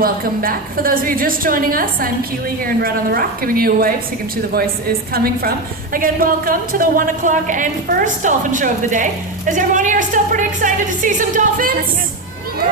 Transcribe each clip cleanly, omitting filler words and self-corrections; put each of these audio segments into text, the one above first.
welcome back. For those of you just joining us, I'm Keely here in Red on the Rock, giving you a wave so you can see the voice is coming from. Again, welcome to the 1 o'clock and first dolphin show of the day. Is everyone here still pretty excited to see some dolphins? All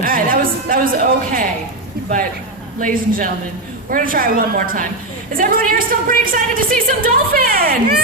right, that was okay, but ladies and gentlemen, we're gonna try one more time. Is everyone here still pretty excited to see some dolphins?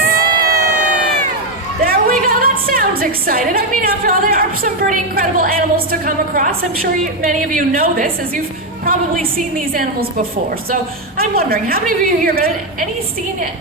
There we go, that sounds excited. I mean, after all, there are some pretty incredible animals to come across. I'm sure many of you know this, as you've probably seen these animals before. So I'm wondering, how many of you here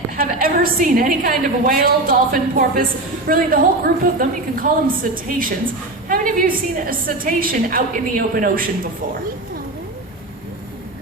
have ever seen any kind of a whale, dolphin, porpoise, really the whole group of them? You can call them cetaceans. How many of you have seen a cetacean out in the open ocean before?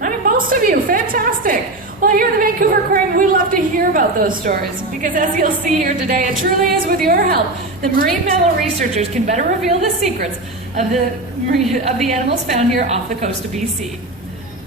I mean, most of you, fantastic. Well, here at the Vancouver Aquarium, we love to hear about those stories because, as you'll see here today, it truly is with your help that marine mammal researchers can better reveal the secrets of the animals found here off the coast of BC.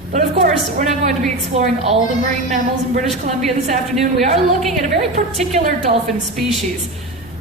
But of course, we're not going to be exploring all the marine mammals in British Columbia this afternoon. We are looking at a very particular dolphin species.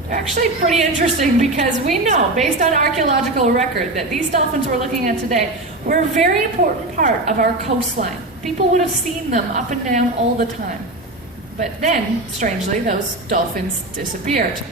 They're actually pretty interesting because we know, based on archaeological record, that these dolphins we're looking at today were a very important part of our coastline. People would have seen them up and down all the time. But then, strangely, those dolphins disappeared.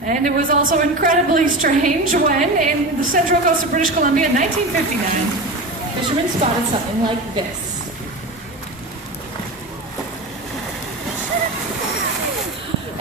And it was also incredibly strange when, in the central coast of British Columbia in 1959, fishermen spotted something like this.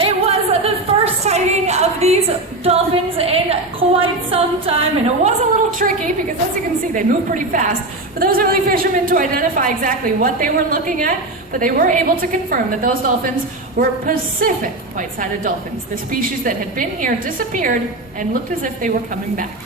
It was the first sighting of these dolphins in quite some time, and it was a little tricky because, as you can see, they move pretty fast for those early fishermen to identify exactly what they were looking at, but they were able to confirm that those dolphins were Pacific white-sided dolphins. The species that had been here disappeared and looked as if they were coming back.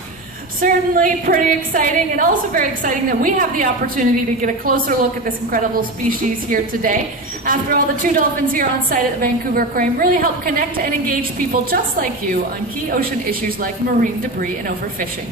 Certainly pretty exciting, and also very exciting that we have the opportunity to get a closer look at this incredible species here today. After all, the two dolphins here on site at the Vancouver Aquarium really help connect and engage people just like you on key ocean issues like marine debris and overfishing.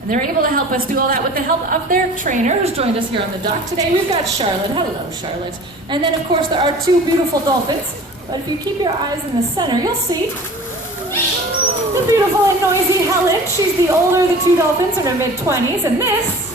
And they're able to help us do all that with the help of their trainer, who's joined us here on the dock today. We've got Charlotte. Hello, Charlotte. And then, of course, there are two beautiful dolphins. But if you keep your eyes in the center, you'll see the beautiful and noisy Helen. She's the older of the two dolphins in her mid-20s, and this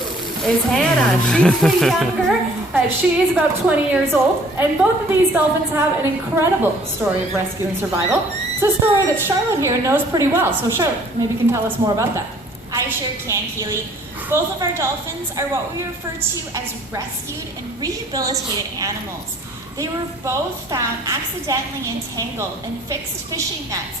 is Hannah. She's the younger. She is about 20 years old, and both of these dolphins have an incredible story of rescue and survival. It's a story that Charlotte here knows pretty well, so Charlotte, maybe you can tell us more about that. I sure can, Keely. Both of our dolphins are what we refer to as rescued and rehabilitated animals. They were both found accidentally entangled in fixed fishing nets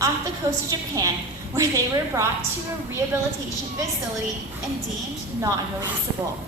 off the coast of Japan, where they were brought to a rehabilitation facility and deemed non-releasable.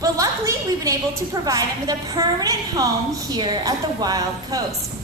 But luckily, we've been able to provide them with a permanent home here at the Wild Coast.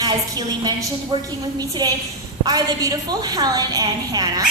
As Keely mentioned, working with me today are the beautiful Helen and Hannah.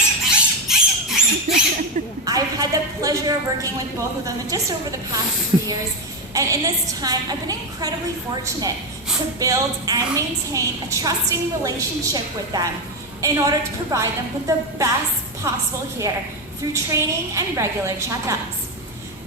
I've had the pleasure of working with both of them just over the past 2 years, and in this time, I've been incredibly fortunate to build and maintain a trusting relationship with them in order to provide them with the best possible care through training and regular checkups.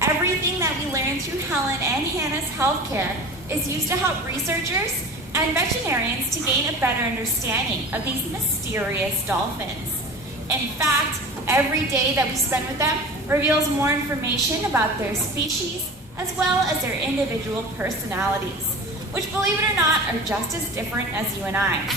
Everything that we learn through Helen and Hannah's healthcare is used to help researchers and veterinarians to gain a better understanding of these mysterious dolphins. In fact, every day that we spend with them reveals more information about their species as well as their individual personalities, which, believe it or not, are just as different as you and I.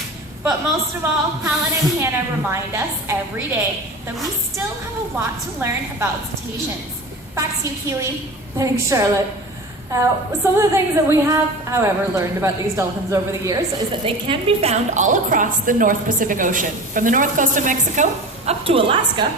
But most of all, Helen and Hannah remind us every day that we still have a lot to learn about cetaceans. Back to you, Keely. Thanks, Charlotte. Some of the things that we have, however, learned about these dolphins over the years is that they can be found all across the North Pacific Ocean, from the north coast of Mexico up to Alaska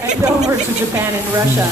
and over to Japan and Russia.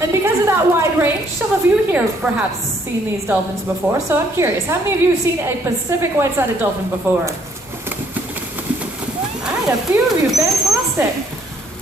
And because of that wide range, some of you here have perhaps seen these dolphins before, so I'm curious, how many of you have seen a Pacific white-sided dolphin before? All right, a few of you, fantastic.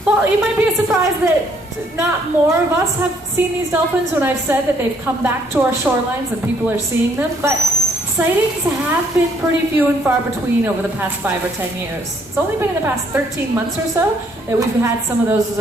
Well, you might be surprised that not more of us have seen these dolphins when I've said that they've come back to our shorelines and people are seeing them, but sightings have been pretty few and far between over the past 5 or 10 years. It's only been in the past 13 months or so that we've had some of those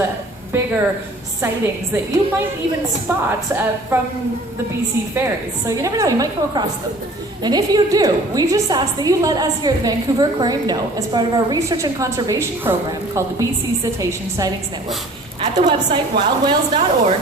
bigger sightings that you might even spot from the BC ferries. So you never know, you might come across them. And if you do, we just ask that you let us here at Vancouver Aquarium know as part of our research and conservation program called the BC Cetacean Sightings Network. at the website wildwhales.org.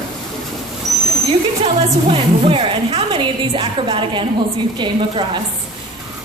You can tell us when, where, and how many of these acrobatic animals you came across.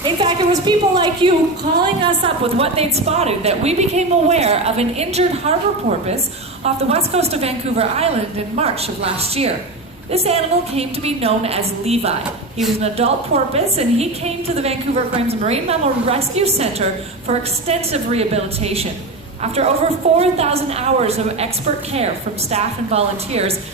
In fact, it was people like you calling us up with what they'd spotted that we became aware of an injured harbor porpoise off the west coast of Vancouver Island in March of last year. This animal came to be known as Levi. He was an adult porpoise, and he came to the Vancouver Aquarium's Marine Mammal Rescue Center for extensive rehabilitation. After over 4,000 hours of expert care from staff and volunteers,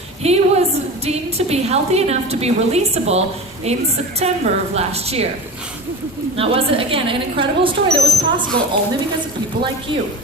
he was deemed to be healthy enough to be releasable in September of last year. That was, again, an incredible story that was possible only because of people like you.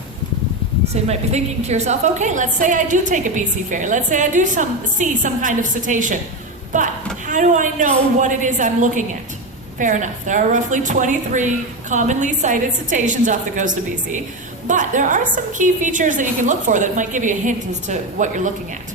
So you might be thinking to yourself, okay, let's say I do take a BC ferry. Let's say I do see some kind of cetacean. But how do I know what it is I'm looking at? Fair enough. There are roughly 23 commonly sighted cetaceans off the coast of BC. But there are some key features that you can look for that might give you a hint as to what you're looking at.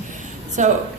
So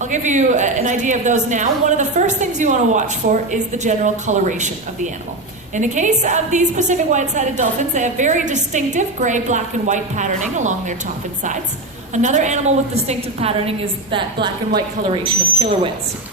I'll give you an idea of those now. One of the first things you want to watch for is the general coloration of the animal. In the case of these Pacific white-sided dolphins, they have very distinctive gray, black, and white patterning along their top and sides. Another animal with distinctive patterning is that black and white coloration of killer whales.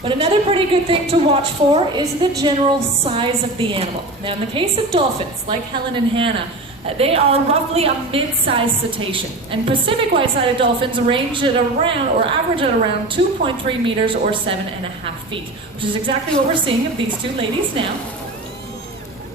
But another pretty good thing to watch for is the general size of the animal. Now, in the case of dolphins, like Helen and Hannah, they are roughly a mid-sized cetacean. And Pacific white-sided dolphins range at around, or average at around 2.3 meters or 7.5 feet, which is exactly what we're seeing of these two ladies now.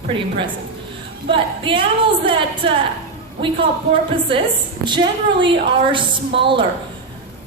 Pretty impressive. But the animals that we call porpoises generally are smaller.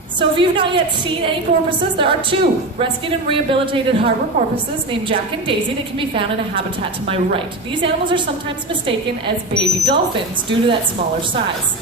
So if you've not yet seen any porpoises, there are two rescued and rehabilitated harbor porpoises named Jack and Daisy that can be found in a habitat to my right. These animals are sometimes mistaken as baby dolphins due to that smaller size.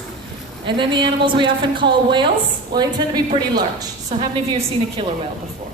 And then the animals we often call whales, well, they tend to be pretty large. So how many of you have seen a killer whale before?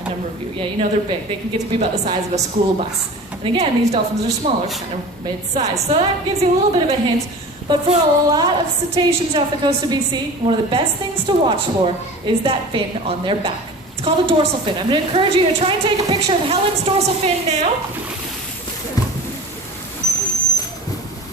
A number of you. Yeah, you know they're big. They can get to be about the size of a school bus. And again, these dolphins are smaller, kind of mid-sized. So that gives you a little bit of a hint. But for a lot of cetaceans off the coast of BC, one of the best things to watch for is that fin on their back. It's called a dorsal fin. I'm going to encourage you to try and take a picture of Helen's dorsal fin now.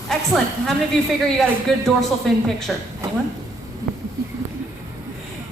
Excellent. How many of you figure you got a good dorsal fin picture? Anyone?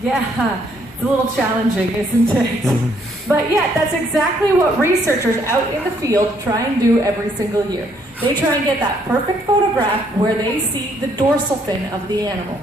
Yeah, it's a little challenging, isn't it? But yeah, that's exactly what researchers out in the field try and do every single year. They try and get that perfect photograph where they see the dorsal fin of the animal.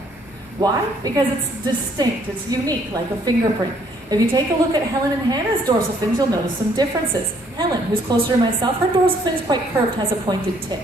Why? Because it's distinct, it's unique, like a fingerprint. If you take a look at Helen and Hannah's dorsal fins, you'll notice some differences. Helen, who's closer to myself, her dorsal fin is quite curved, has a pointed tip.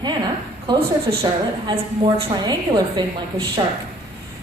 Hannah, closer to Charlotte, has more triangular fin like a shark.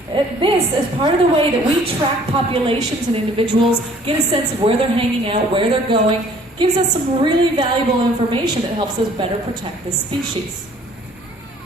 This is part of the way that we track populations and individuals, get a sense of where they're hanging out, where they're going, gives us some really valuable information that helps us better protect this species.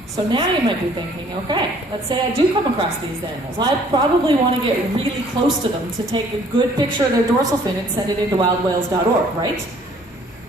So now you might be thinking, okay, let's say I do come across these animals. I probably want to get really close to them to take a good picture of their dorsal fin and send it into wildwhales.org, right?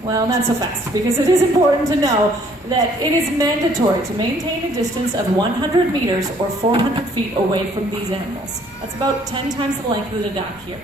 Well, not so fast, because it is important to know that it is mandatory to maintain a distance of 100 meters or 400 feet away from these animals. That's about 10 times the length of the dock here.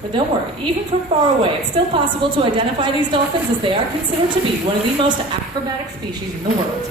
But don't worry, even from far away, it's still possible to identify these dolphins as they are considered to be one of the most acrobatic species in the world.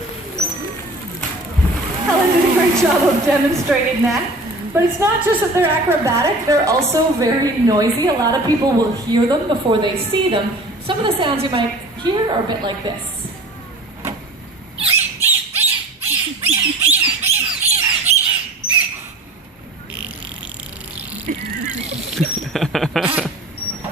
Helen did a great job of demonstrating that. But it's not just that they're acrobatic, they're also very noisy. A lot of people will hear them before they see them. Some of the sounds you might hear are a bit like this.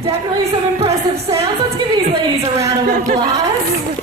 Definitely some impressive sounds. Let's give these ladies a round of applause.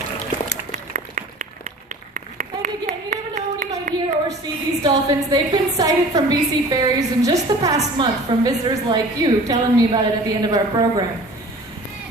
And again, you never know when you might hear or see these dolphins. They've been sighted from BC ferries in just the past month from visitors like you telling me about it at the end of our program.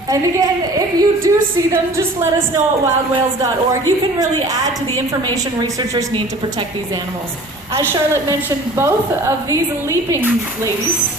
And again, if you do see them, just let us know at wildwhales.org. You can really add to the information researchers need to protect these animals. As Charlotte mentioned, both of these leaping ladies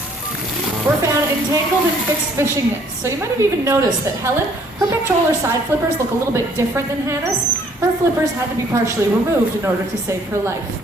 were found entangled in fixed fishing nets. So you might have even noticed that Helen, her pectoral or side flippers look a little bit different than Hannah's. Her flippers had to be partially removed in order to save her life.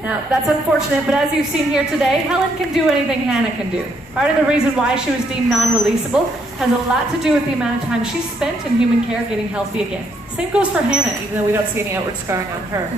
Now, that's unfortunate, but as you've seen here today, Helen can do anything Hannah can do. Part of the reason why she was deemed non-releasable has a lot to do with the amount of time she spent in human care getting healthy again. Same goes for Hannah, even though we don't see any outward scarring on her.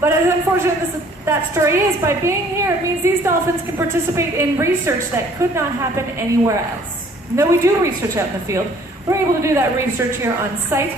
But as unfortunate as that story is, by being here, it means these dolphins can participate in research that could not happen anywhere else. And though we do research out in the field, we're able to do that research here on site,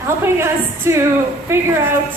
helping us to figure out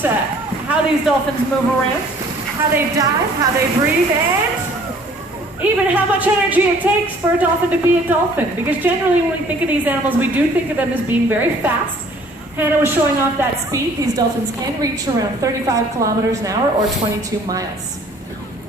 how these dolphins move around, how they dive, how they breathe, and even how much energy it takes for a dolphin to be a dolphin. Because generally when we think of these animals, we do think of them as being very fast. Hannah was showing off that speed. These dolphins can reach around 35 kilometers an hour or 22 miles.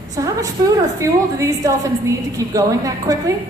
So how much food or fuel do these dolphins need to keep going that quickly?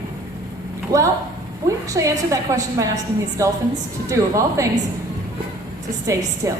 Well, we actually answered that question by asking these dolphins to do, of all things, to stay still,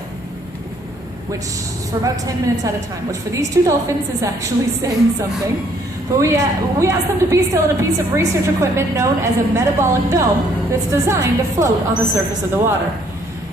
which for about 10 minutes at a time, which for these two dolphins is actually saying something. But we asked them to be still in a piece of research equipment known as a metabolic dome that's designed to float on the surface of the water.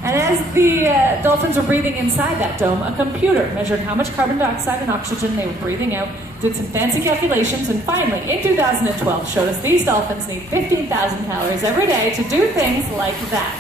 And as the dolphins were breathing inside that dome, a computer measured how much carbon dioxide and oxygen they were breathing out, did some fancy calculations, and finally, in 2012, showed us these dolphins need 15,000 calories every day to do things like that.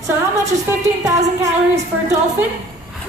So how much is 15,000 calories for a dolphin?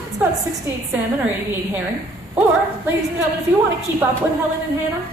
It's about 68 salmon or 88 herring. Or, ladies and gentlemen, if you want to keep up with Helen and Hannah,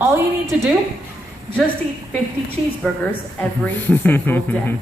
all you need to do, just eat 50 cheeseburgers every single day.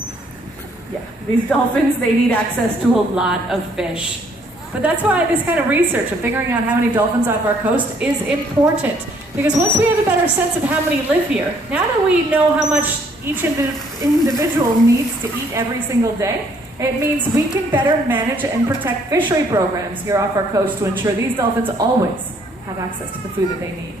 Yeah, these dolphins, they need access to a lot of fish. But that's why this kind of research of figuring out how many dolphins off our coast is important. Because once we have a better sense of how many live here, now that we know how much each individual needs to eat every single day, it means we can better manage and protect fishery programs here off our coast to ensure these dolphins always have access to the food that they need.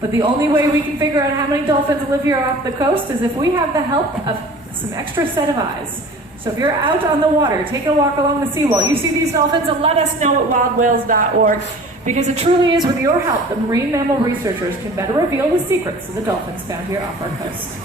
But the only way we can figure out how many dolphins live here off the coast is if we have the help of some extra set of eyes. So if you're out on the water, taking a walk along the seawall, you see these dolphins, and let us know at wildwhales.org, because it truly is with your help that marine mammal researchers can better reveal the secrets of the dolphins found here off our coast.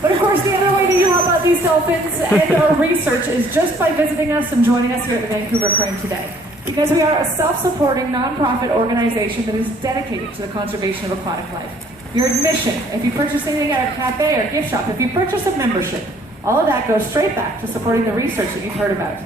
But of course, the other way that you help out these dolphins and our research is just by visiting us and joining us here at the Vancouver Aquarium today. Because we are a self-supporting, non-profit organization that is dedicated to the conservation of aquatic life. Your admission, if you purchase anything at a cafe or gift shop, if you purchase a membership, all of that goes straight back to supporting the research that you've heard about.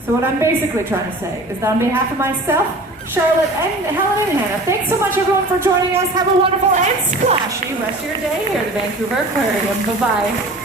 So what I'm basically trying to say is that on behalf of myself, Charlotte, and Helen and Hannah, thanks so much everyone for joining us. Have a wonderful and splashy rest of your day here at the Vancouver Aquarium. Bye-bye.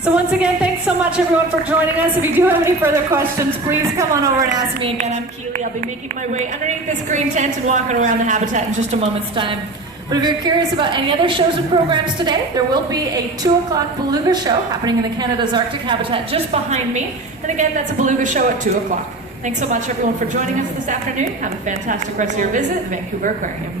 So once again, thanks so much everyone for joining us. If you do have any further questions, please come on over and ask me again. I'm Keely. I'll be making my way underneath this green tent and walking around the habitat in just a moment's time. But if you're curious about any other shows and programs today, there will be a 2 o'clock beluga show happening in the Canada's Arctic habitat just behind me. And again, that's a beluga show at 2 o'clock. Thanks so much everyone for joining us this afternoon. Have a fantastic rest of your visit at Vancouver Aquarium.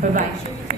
Bye-bye.